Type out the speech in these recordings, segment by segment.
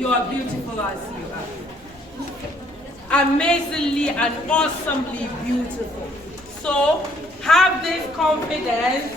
You are beautiful as you are. Amazingly and awesomely beautiful. So have this confidence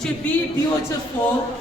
to be beautiful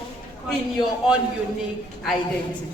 in your own unique identity.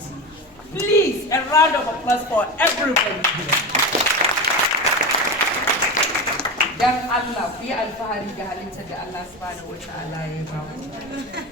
Please, a round of applause for everybody here. Dan Allah, ku yi alfahari ga halittar da Allah subhanahu wa ta'ala ya ba mu.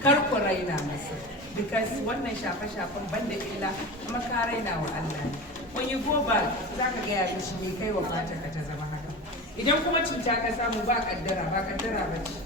Kar ku raina masa. Because wannan shafe-shafen banda illa kuma ka raina wa Allah. When you go back, za ka gaya mishi me kai wa fata ka ta zama haka. Idan kuma cuta ka samu ba kaddara ba ce.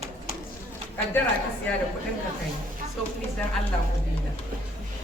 Kaddara ka siya da kuɗin ka kai. So please dan Allah ku dina.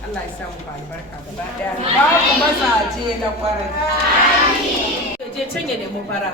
Allah ya samu ku albarka gaba ɗaya. Ba ku mazaje na kwarai. Je can ya nemi fara.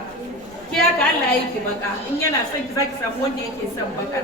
Ke haka Allah yake baka. In yana son ki zaki samu wanda yake son bakar.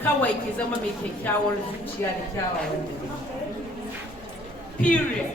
Kawai ki zama mai kyakkyawar zuciya da kyawawan dabi'u. Period.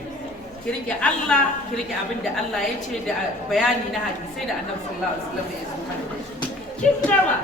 Ki rike Allah, ki rike abin da Allah ya ce da bayani na hadisai da Annabi sallallahu alaihi wasallam ya zo mana da shi. Ki gama.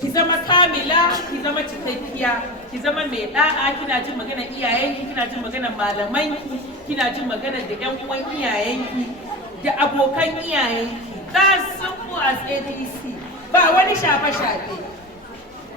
Ki zama kamila, ki zama cikakkiya, ki zama mai da'a, kina jin maganar iyayenki, kina jin maganar malamanki, kina jin maganar da ƴan uwan iyayenki, da abokan iyayenki. That's simple as ABC. Ba wani shafe-shafe.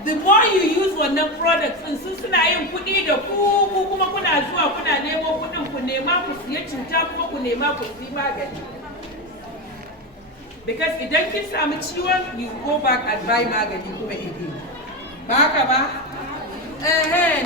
The more you use wannan products din sun suna yin kuɗi da ku kuma kuna zuwa kuna nemo kuɗin ku nema ku siya cuta kuma ku nema ku siya magani. Because idan kin samu ciwon you go back and buy magani kuma again. Ba haka ba?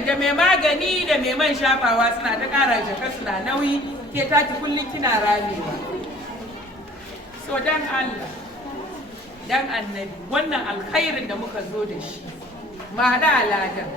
Da mai magani da mai man shafawa suna ta ƙara jaka suna nauyi ke taki kullum kina ramewa. So dan Allah, dan annabi, wannan alkhairin da muka zo da shi, ma da aladan,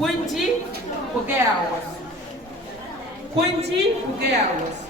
kun ji ku gaya wasu. Kun ji ku gaya wasu.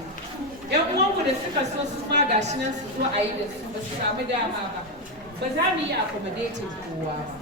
‘Yan uwanku da suka so su ma gashi nan su zo a yi da su ba su samu dama ba. Ba za mu yi accommodating kowa ba.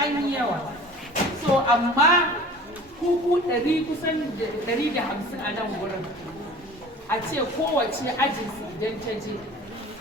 An yi yawa. So amma kuku kusan 150 a nan wurin. A ce kowace ajinsu idan ta je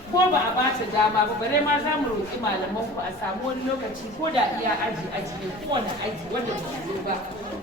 ko ba a bata dama ba bare ma za mu roƙi malaman ku a samu wani lokaci ko da iya aji ne kowane aji wanda ba su zo ba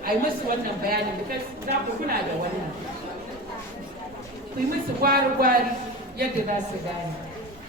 a yi musu wannan bayanin because za ku kuna da wannan ku yi musu gwari-gwari yadda za su gane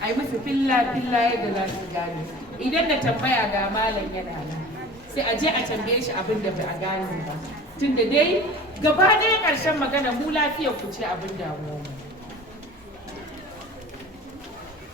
a yi musu filla-filla yadda za su gane idan da tambaya ga malam yana nan sai a je a tambaye shi abin da ba a gane ba tunda dai gaba ɗaya ƙarshen magana mu lafiyar ku ce abin damuwa mu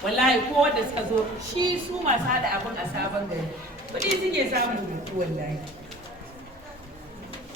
wallahi ko wanda suka zo shi su masu haɗa abin a sabon gari kuɗi suke samu rutu wallahi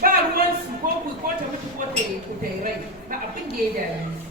ba ruwansu ko ta mutu ko ta yi rai ba abin da ya dame su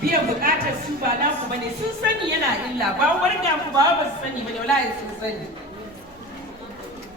biyan buƙatar su ba naku bane sun sani yana illa ba warga ku ba su sani bane wallahi sun sani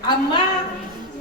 amma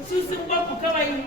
su sun ba ku kawai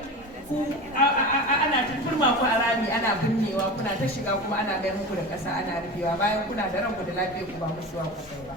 ku ana ta turma ku a rami ana binnewa kuna ta shiga kuma ana kai muku da ƙasa ana rufewa bayan kuna da ranku da lafiyar ku ba musuwa ku sai ba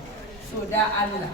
so da Allah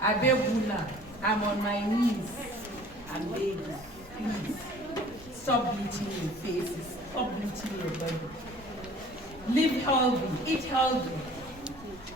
I beg Kuna I'm on my knees I'm begging please stop bleaching your faces stop bleaching your body live healthy eat healthy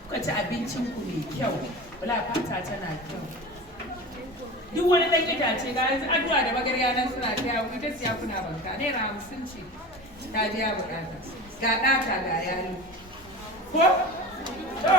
ku ci abincin ku mai kyau wala fata tana kyau duk wani ɗan itace ga yanzu addu'a da magarya nan suna taya ku ita siya kuna banka naira 50 ce ta biya bukata ga ɗata ga yaro ko to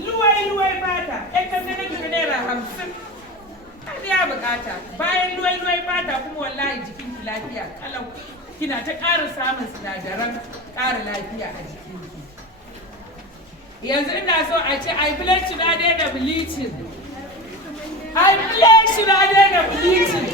luwai fata ɗan kan na gida naira 50 ta biya bukata bayan luwai fata kuma wallahi jikin ki lafiya kalau kina ta ƙara samun sinadaran ƙara lafiya a jikinki yanzu ina so a ce ai Bilicin na daina Bilicin I pledge to Daina Bilicin.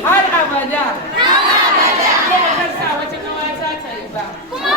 Har abada. Kuma zan sa wata kawata ta yi ba. Kuma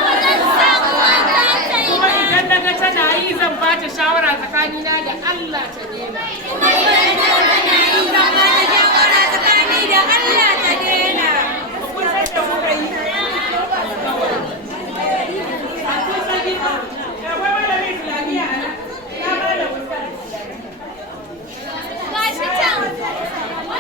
idan na ga tana yi zan ba ta shawara tsakanina da Allah ta daina. Kun san da muka yi. Akwai wani Islamiyya a nan. Ya ba da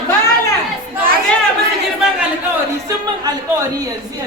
Malam, a gaya musu girman alkawari, sun min alkawari yanzu a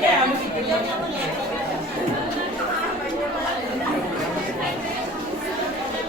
gaya musu girman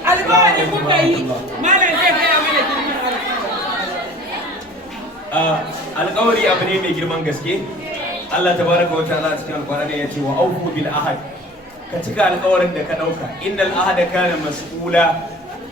alkawari kuka yi, malam zai gaya mana girman alkawari. alƙawari abu ne mai girman gaske. Allah tabaraka wa ta'ala cikin alƙur'ani ya ce wa aufu bil ahad, ka cika alƙawarin da ka ɗauka. Innal ahada kana mas'ula,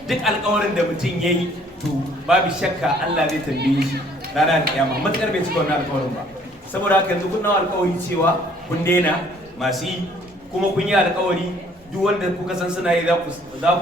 duk alƙawarin da mutum yayi to babu shakka Allah zai tambaye shi ranar kiyama matakar bai cika wannan alƙawarin ba. Saboda haka yanzu kun nawa alƙawari cewa kun daina masu yi, kuma kun yi alƙawari duk wanda kuka san suna yi za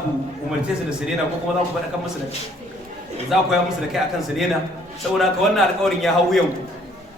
ku umarce su da su daina, ko kuma za ku faɗa kan musu da za ku koya musu da kai akan su daina. Saboda haka wannan alƙawarin ya hau wuyanku,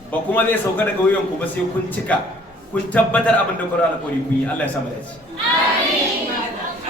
ba kuma zai sauka daga wuyanku ba sai kun cika, kun tabbatar abin da kuka alƙawari kun yi. Allah ya sa mu dace. Amin.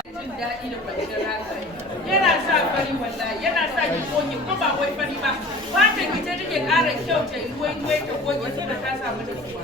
Jin daɗi da kwanciyar hankali. Yana sa fari wallahi, yana sa ki goge ko ba wai fari ba. Fatan ki ta take ƙara kyau ta yi wai ta goge sai da ta samu da kuwa.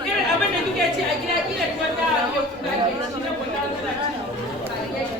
Irin abin da kike ci a gida kila tuwon dawa yau kuka ke ci na kwata suna ci.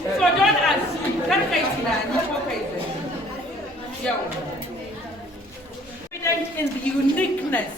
So don't assume, kar kai tunani ko kai zai. Yau. Confident in the uniqueness.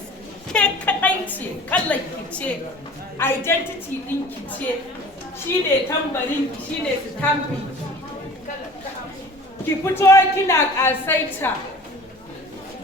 Ke kaɗai ce, kallon ki ce, identity ɗin ki ce, shi ne tambarin ki, shi ne stamping. Ki fito kina ƙasaita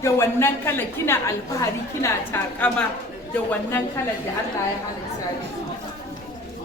da wannan kala, kina alfahari, kina takama da wannan kala da Allah ya halitta ki.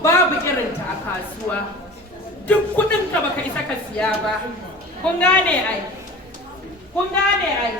Babu irinta a kasuwa. Duk kudin ka baka isa ka siya ba. Kun gane ai? Kun gane ai?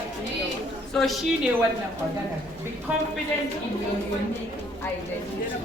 So shine wannan magana. Be confident in your unique identity.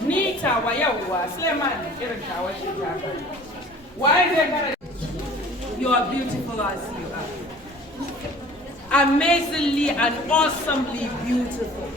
Ni tawa yawwa, Suleiman irin tawa shi ta. Why zai fara? You are beautiful as you are. Amazingly and awesomely beautiful.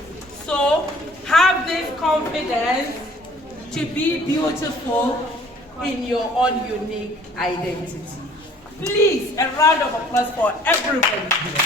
So have this confidence to be beautiful in your own unique identity. Please, a round of applause for everybody here.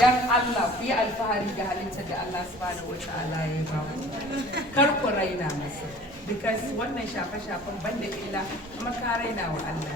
Dan Allah, ku yi alfahari da halittar da Allah subhanahu wa ta'ala ya ba mu. Kar ku raina masa. Because wannan shafe-shafen banda illa kuma ka raina wa Allah.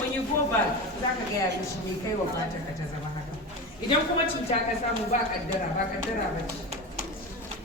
When you go back, za ka gaya mishi me kai wa fatar ka ta zama haka. Idan kuma cuta ka samu ba kaddara ba ce.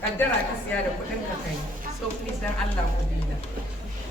Kaddara ka siya da kuɗin ka kai. So please dan Allah ku dina.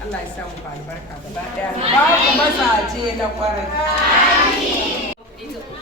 Allah ya samu ku albarka gaba daya. Babu mazaje na kwarai.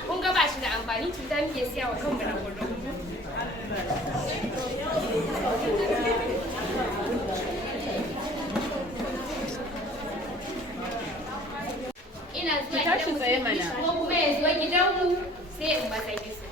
Kun ga ba shi da amfani, cuta muke siya wa kanmu na kullum. Ina zuwa gidanmu ko kuma ya zo gidanmu sai in masa kiso.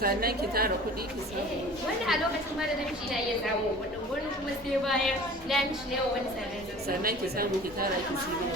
Sannan ki tara kuɗi ki samu. Wanda a lokacin ma da namiji na iya samun kuɗin, wurin kuma sai bayan na mishi ne wa wani sannan. Sannan ki samu ki tara ki siyo da